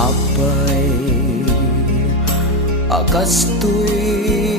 apay akastoy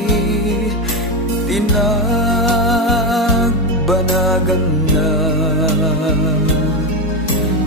tinagbanagan na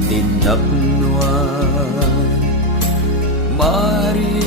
dinapnuan maris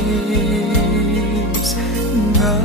nga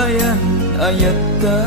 ayan ayata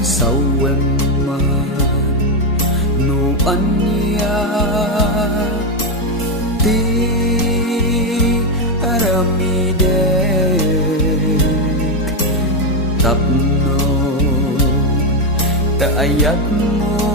sawen man nuan niya ti aramidek tapno taayat mo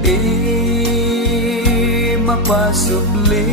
di mapasupli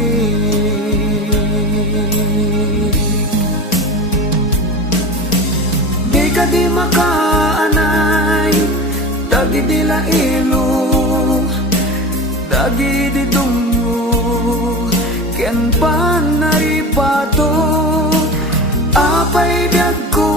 di ka di makaanay dagi di lailo dagi di dungo ken panaripato apay biag ko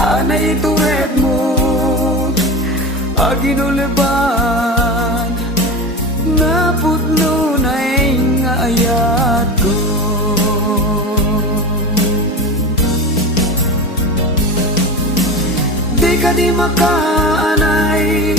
anay turet mo aginuleban naputno na nga ayat ko di ka di makaanay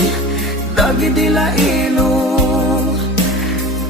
dagi di lailo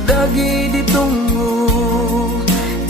dagi di tungo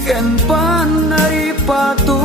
ken panaripato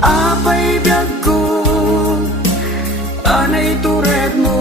apay biag ko anay turet mo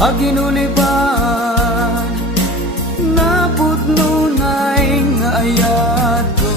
aginuliban naputno na nga ayat ko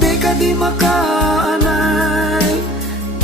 di ka di makaanay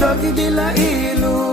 dagi di lailo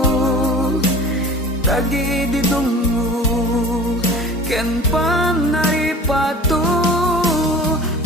dagi di dungo ken panaripato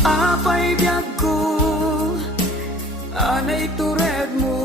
apay biag ko anay tured mo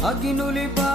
aginuliban